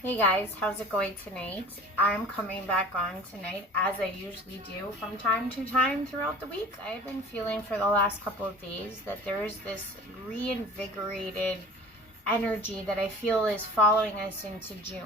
Hey guys, how's it going tonight? I'm coming back on tonight as I usually do from time to time throughout the week. I've been feeling for the last couple of days that there is this reinvigorated energy that I feel is following us into June.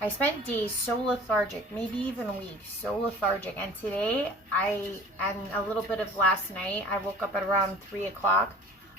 I spent days so lethargic, maybe even weeks, so lethargic. And today, and a little bit of last night, I woke up at around 3 o'clock.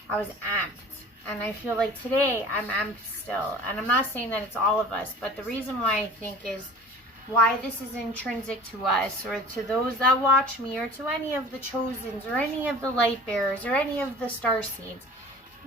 I was amped. And I feel like today I'm amped still. And I'm not saying that it's all of us, but the reason why I think is why this is intrinsic to us or to those that watch me or to any of the chosens or any of the light bearers or any of the star seeds.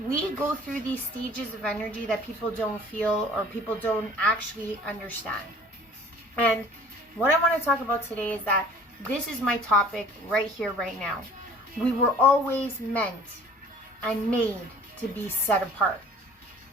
We go through these stages of energy that people don't feel or people don't actually understand. And what I want to talk about today is that this is my topic right here, right now. We were always meant and made to be set apart.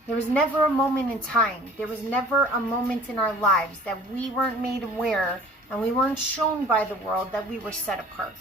There was never a moment in time, there was never a moment in our lives that we weren't made aware and we weren't shown by the world that we were set apart.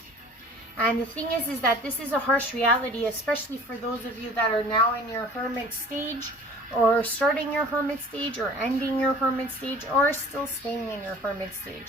And the thing is that this is a harsh reality, especially for those of you that are now in your hermit stage or starting your hermit stage or ending your hermit stage or still staying in your hermit stage.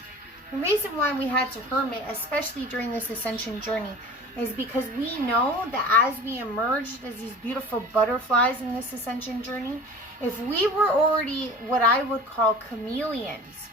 The reason why we had to hermit, especially during this ascension journey, is because we know that as we emerged as these beautiful butterflies in this ascension journey, if we were already what I would call chameleons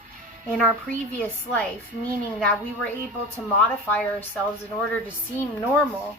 in our previous life, meaning that we were able to modify ourselves in order to seem normal,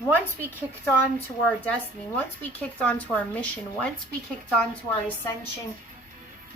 once we kicked on to our destiny, once we kicked on to our mission, once we kicked on to our ascension,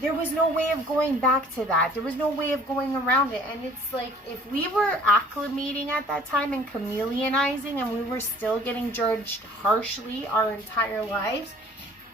there was no way of going back to that. There was no way of going around it. And it's like, if we were acclimating at that time and chameleonizing and we were still getting judged harshly our entire lives,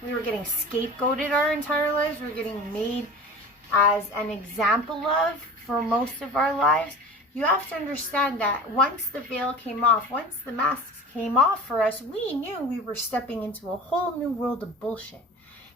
we were getting scapegoated our entire lives, we were getting made as an example of for most of our lives, you have to understand that once the veil came off, once the masks came off for us, we knew we were stepping into a whole new world of bullshit.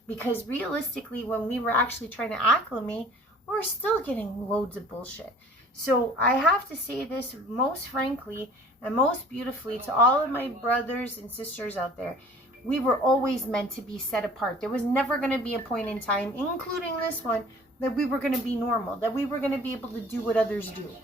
Because realistically, when we were actually trying to acclimate, we're still getting loads of bullshit. So I have to say this most frankly and most beautifully to all of my brothers and sisters out there. We were always meant to be set apart. There was never going to be a point in time, including this one, that we were going to be normal, that we were going to be able to do what others do.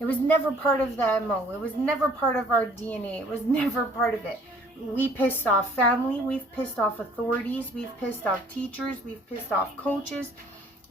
It was never part of the MO. It was never part of our DNA. It was never part of it. We pissed off family, we've pissed off authorities, we've pissed off teachers, we've pissed off coaches,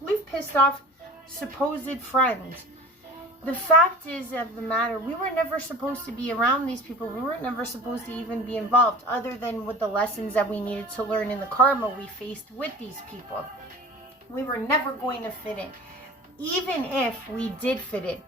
we've pissed off supposed friends. The fact is of the matter, we were never supposed to be around these people. We were never supposed to even be involved other than with the lessons that we needed to learn in the karma we faced with these people. We were never going to fit in. Even if we did fit in,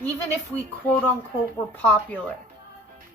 even if we quote unquote were popular,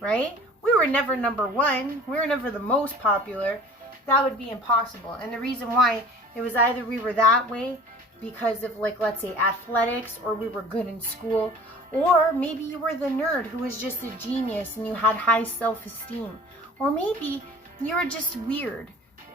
right? We were never number one. We were never the most popular. That would be impossible. And the reason why, it was either we were that way because of, like, let's say athletics, or we were good in school, or maybe you were the nerd who was just a genius and you had high self-esteem, or maybe you were just weird.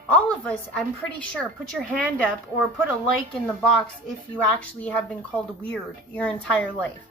All of us, I'm pretty sure, put your hand up or put a like in the box if you actually have been called weird your entire life.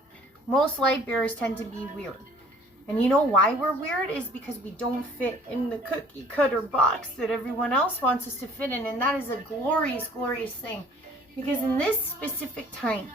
Most light bearers tend to be weird. And you know why we're weird? Is because we don't fit in the cookie cutter box that everyone else wants us to fit in. And that is a glorious, glorious thing. Because in this specific time,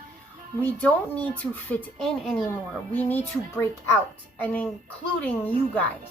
we don't need to fit in anymore. We need to break out, and including you guys.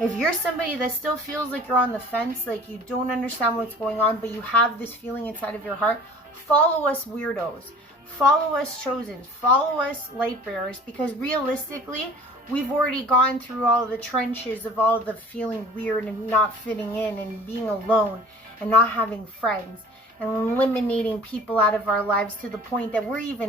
If you're somebody that still feels like you're on the fence, like you don't understand what's going on, but you have this feeling inside of your heart, follow us weirdos. Follow us chosen. Follow us light bearers. Because realistically, we've already gone through all the trenches of all the feeling weird and not fitting in and being alone and not having friends and eliminating people out of our lives to the point that we're even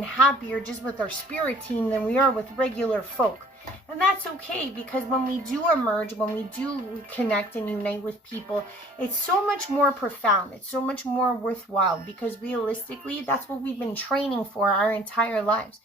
happier just with our spirit team than we are with regular folk. And that's okay, because when we do emerge, when we do connect and unite with people, it's so much more profound. It's so much more worthwhile, because realistically, that's what we've been training for our entire lives.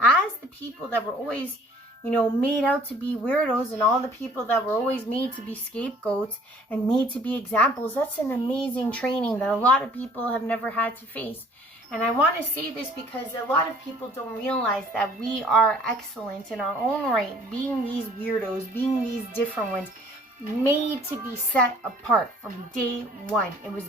As the people that were always, made out to be weirdos, and all the people that were always made to be scapegoats and made to be examples, that's an amazing training that a lot of people have never had to face. And I want to say this because a lot of people don't realize that we are excellent in our own right, being these weirdos, being these different ones, made to be set apart from day one. It was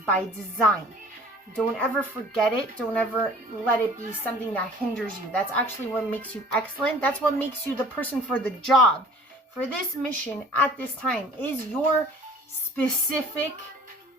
by design. Don't ever forget it. Don't ever let it be something that hinders you. That's actually what makes you excellent. That's what makes you the person for the job. For this mission at this time is your specific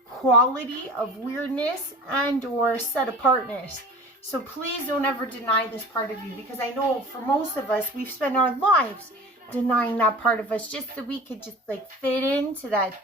quality of weirdness and or set apartness. So please don't ever deny this part of you, because I know for most of us, we've spent our lives denying that part of us just so we could just like fit into that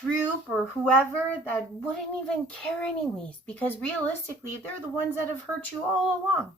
group or whoever that wouldn't even care anyways, because realistically they're the ones that have hurt you all along.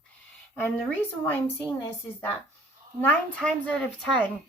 And the reason why I'm saying this is that 9 times out of 10,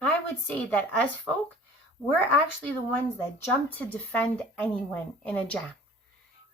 I would say that us folk, we're actually the ones that jump to defend anyone in a jam.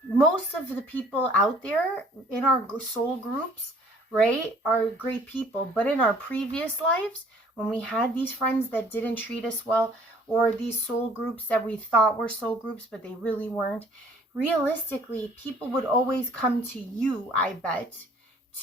Most of the people out there in our soul groups, right, are great people. But in our previous lives, when we had these friends that didn't treat us well, or these soul groups that we thought were soul groups, but they really weren't, realistically, people would always come to you, I bet,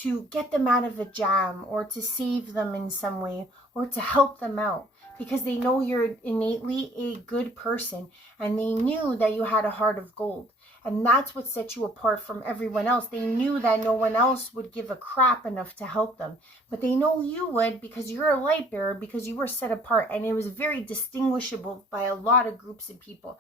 to get them out of a jam or to save them in some way or to help them out, because they know you're innately a good person and they knew that you had a heart of gold. And that's what set you apart from everyone else. They knew that no one else would give a crap enough to help them. But they know you would, because you're a light bearer, because you were set apart. And it was very distinguishable by a lot of groups of people.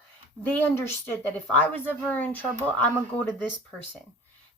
They understood that if I was ever in trouble, I'm going to go to this person.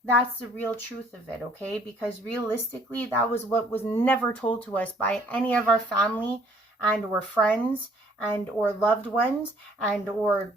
That's the real truth of it, okay? Because realistically, that was what was never told to us by any of our family and or friends and or loved ones and or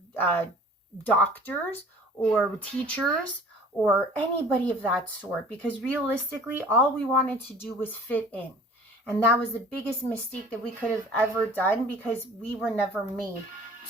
doctors or teachers or anybody of that sort, because realistically all we wanted to do was fit in. And that was the biggest mistake that we could have ever done, because we were never made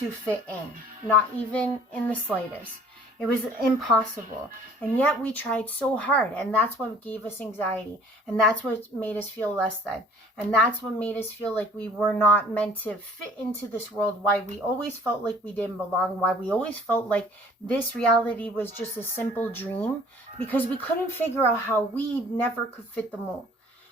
to fit in, not even in the slightest. It was impossible. And yet we tried so hard, and that's what gave us anxiety, and that's what made us feel less than, and that's what made us feel like we were not meant to fit into this world, why we always felt like we didn't belong, why we always felt like this reality was just a simple dream, because we couldn't figure out how we never could fit the mold.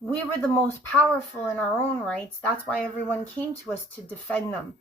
We were the most powerful in our own rights. That's why everyone came to us to defend them.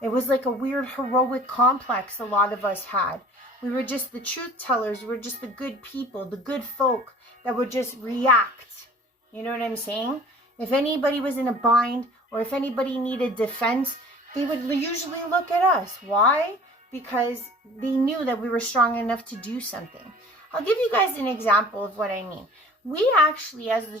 It was like a weird heroic complex a lot of us had. We were just the truth tellers. We were just the good people, the good folk that would just react. You know what I'm saying? If anybody was in a bind or if anybody needed defense, they would usually look at us. Why? Because they knew that we were strong enough to do something. I'll give you guys an example of what I mean. We actually, as the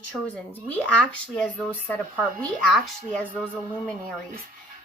Chosens, we actually, as those set apart, we actually, as those illuminaries,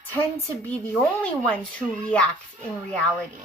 tend to be the only ones who react in reality.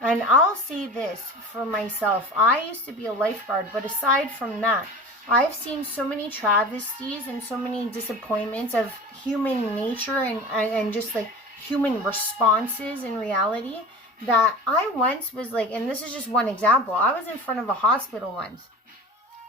And I'll say this for myself. I used to be a lifeguard, but aside from that, I've seen so many travesties and so many disappointments of human nature and just like human responses in reality, that I once was like, and this is just one example, I was in front of a hospital once.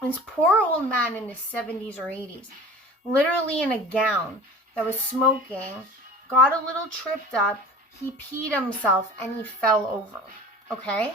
This poor old man in his 70s or 80s, literally in a gown, that was smoking, got a little tripped up, he peed himself and he fell over, okay?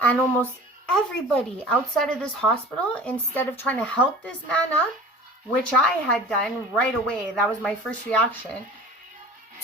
And almost everybody outside of this hospital, instead of trying to help this man up, which I had done right away, that was my first reaction,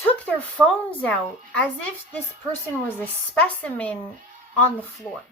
took their phones out as if this person was a specimen on the floor.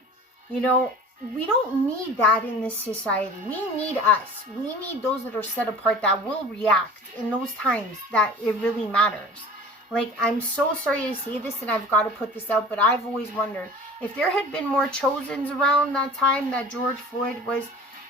You know, we don't need that in this society. We need us. We need those that are set apart, that will react in those times that it really matters. Like, I'm so sorry to say this, and I've got to put this out, but I've always wondered if there had been more Chosens around that time that George Floyd was,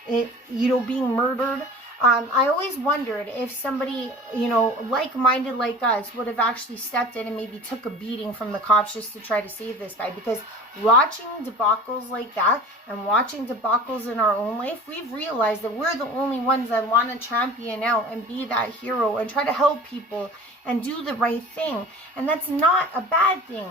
being murdered. I always wondered if somebody, like-minded like us would have actually stepped in and maybe took a beating from the cops just to try to save this guy. Because watching debacles like that and watching debacles in our own life, we've realized that we're the only ones that want to champion out and be that hero and try to help people and do the right thing. And that's not a bad thing.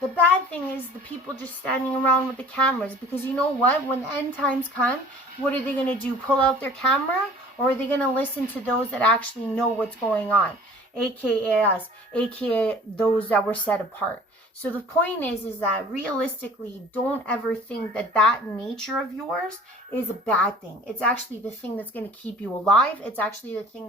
The bad thing is the people just standing around with the cameras. Because you know what? When the end times come, what are they going to do? Pull out their camera? Or are they going to listen to those that actually know what's going on? AKA us. AKA those that were set apart. So the point is that realistically, don't ever think that that nature of yours is a bad thing. It's actually the thing that's going to keep you alive. It's actually the thing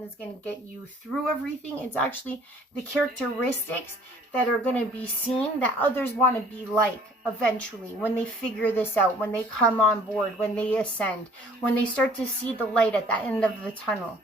that's going to get you through everything. It's actually the characteristics that are going to be seen that others want to be like eventually when they figure this out, when they come on board, when they ascend, when they start to see the light at the end of the tunnel.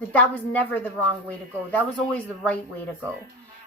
That was never the wrong way to go. That was always the right way to go.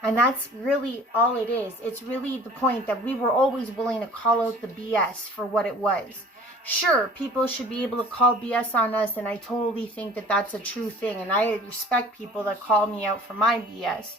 And that's really all it is. It's really the point that we were always willing to call out the BS for what it was. Sure, people should be able to call BS on us, and I totally think that that's a true thing. And I respect people that call me out for my BS.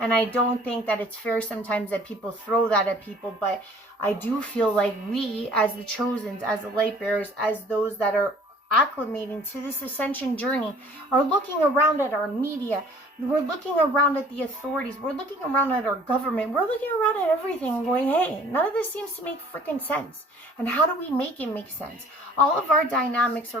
And I don't think that it's fair sometimes that people throw that at people, but I do feel like we, as the Chosens, as the light bearers, as those that are acclimating to this ascension journey, are looking around at our media. We're looking around at the authorities. We're looking around at our government. We're looking around at everything and going, hey, none of this seems to make freaking sense. And how do we make it make sense? All of our dynamics are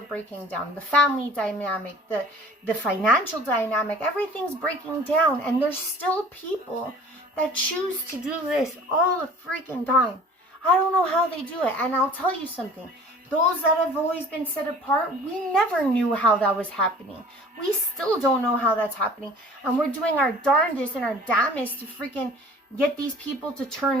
breaking down. The family dynamic, the financial dynamic, everything's breaking down. And there's still people that choose to do this all the freaking time. I don't know how they do it. And I'll tell you something. Those that have always been set apart, we never knew how that was happening. We still don't know how that's happening. And we're doing our darndest and our damnedest to freaking get these people to turn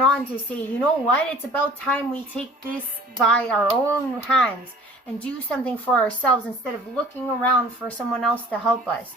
on to say, you know what? It's about time we take this by our own hands and do something for ourselves instead of looking around for someone else to help us.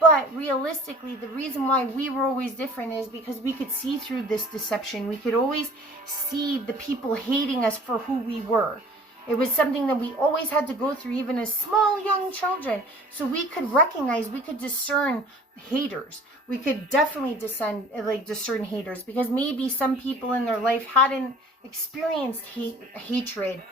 But realistically, the reason why we were always different is because we could see through this deception. We could always see the people hating us for who we were. It was something that we always had to go through, even as small young children. So we could recognize, we could discern haters. We could definitely discern haters, because maybe some people in their life hadn't experienced hatred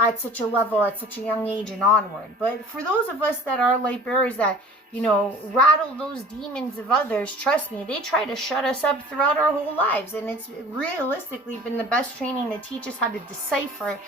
at such a level, at such a young age and onward. But for those of us that are light bearers that, rattle those demons of others, trust me, they try to shut us up throughout our whole lives. And it's realistically been the best training to teach us how to decipher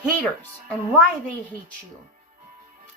haters and why they hate you.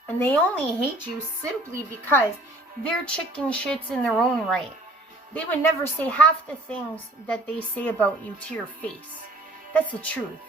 And they only hate you simply because they're chicken shits in their own right. They would never say half the things that they say about you to your face. That's the truth,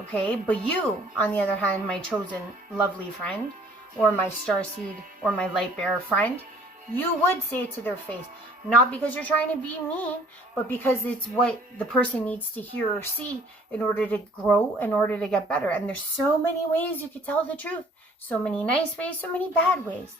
okay? But you, on the other hand, my chosen lovely friend, or my starseed, or my light bearer friend, you would say it to their face. Not because you're trying to be mean, but because it's what the person needs to hear or see in order to grow, in order to get better. And there's so many ways you could tell the truth. So many nice ways, so many bad ways.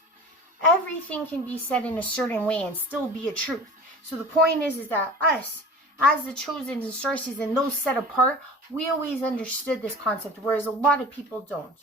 Everything can be said in a certain way and still be a truth. So the point is that us, as the chosen and starseeds and those set apart, we always understood this concept, whereas a lot of people don't.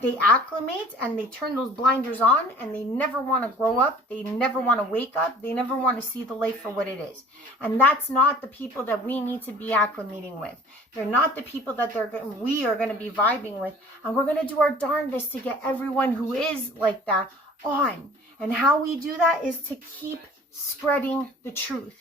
They acclimate and they turn those blinders on, and they never want to grow up. They never want to wake up. They never want to see the light for what it is. And that's not the people that we need to be acclimating with. They're not the people that we are going to be vibing with. And we're going to do our darndest to get everyone who is like that on. And how we do that is to keep spreading the truth.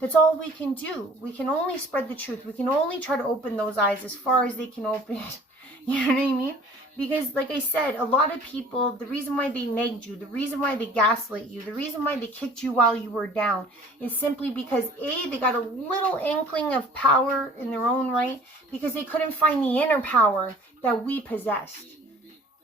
That's all we can do. We can only spread the truth. We can only try to open those eyes as far as they can open it. You know what I mean? Because like I said, a lot of people, the reason why they nagged you, the reason why they gaslit you, the reason why they kicked you while you were down is simply because they got a little inkling of power in their own right, because they couldn't find the inner power that we possessed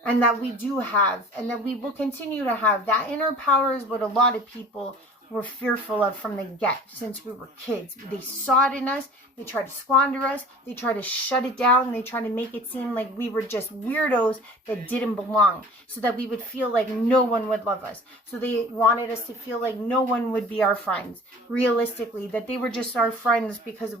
and that we do have and that we will continue to have. That inner power is what a lot of people were fearful of from the get since we were kids. They saw it in us. They tried to squander us. They tried to shut it down. They tried to make it seem like we were just weirdos that didn't belong, so that we would feel like no one would love us. So they wanted us to feel like no one would be our friends. Realistically, that they were just our friends because of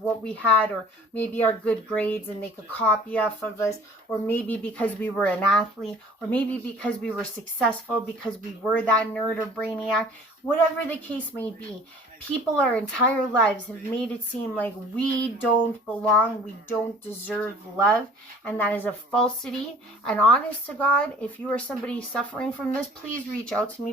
what we had, or maybe our good grades and they could copy off of us, or maybe because we were an athlete, or maybe because we were successful, because we were that nerd or brainiac. Whatever the case may be, people our entire lives have made it seem like we don't belong, we don't deserve love, and that is a falsity. And honest to God, if you are somebody suffering from this, please reach out to me,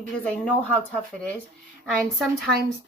because I know how tough it is. And sometimes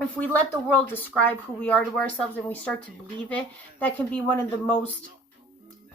if we let the world describe who we are to ourselves and we start to believe it, that can be one of the most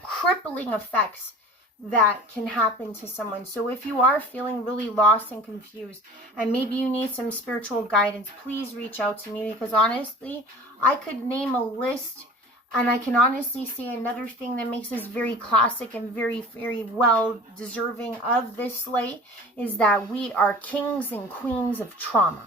crippling effects that can happen to someone. So if you are feeling really lost and confused, and maybe you need some spiritual guidance, please reach out to me, because honestly, I could name a list, and I can honestly say another thing that makes us very classic and very, very well deserving of this slate is that we are kings and queens of trauma.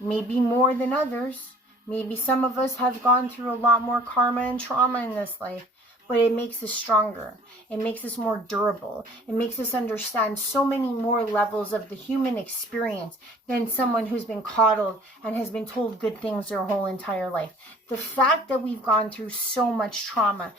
Maybe more than others. Maybe some of us have gone through a lot more karma and trauma in this life, but it makes us stronger. It makes us more durable. It makes us understand so many more levels of the human experience than someone who's been coddled and has been told good things their whole entire life. The fact that we've gone through so much trauma,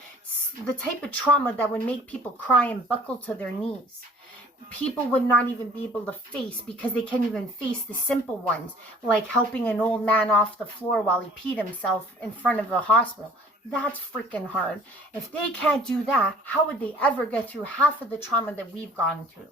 the type of trauma that would make people cry and buckle to their knees, people would not even be able to face, because they can't even face the simple ones, like helping an old man off the floor while he peed himself in front of a hospital. That's freaking hard. If they can't do that, how would they ever get through half of the trauma that we've gone through?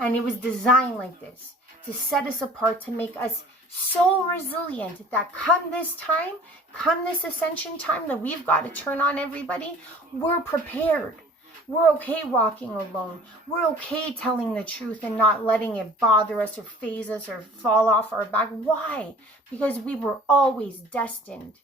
And it was designed like this, to set us apart, to make us so resilient that come this time, come this ascension time that we've got to turn on everybody, we're prepared. We're okay walking alone. We're okay telling the truth and not letting it bother us or phase us or fall off our back. Why? Because we were always destined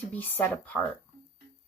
to be set apart.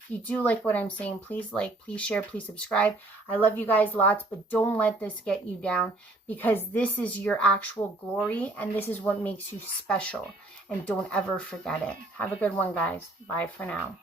If you do like what I'm saying, please like, please share, please subscribe. I love you guys lots, but don't let this get you down, because this is your actual glory and this is what makes you special. And don't ever forget it. Have a good one, guys. Bye for now.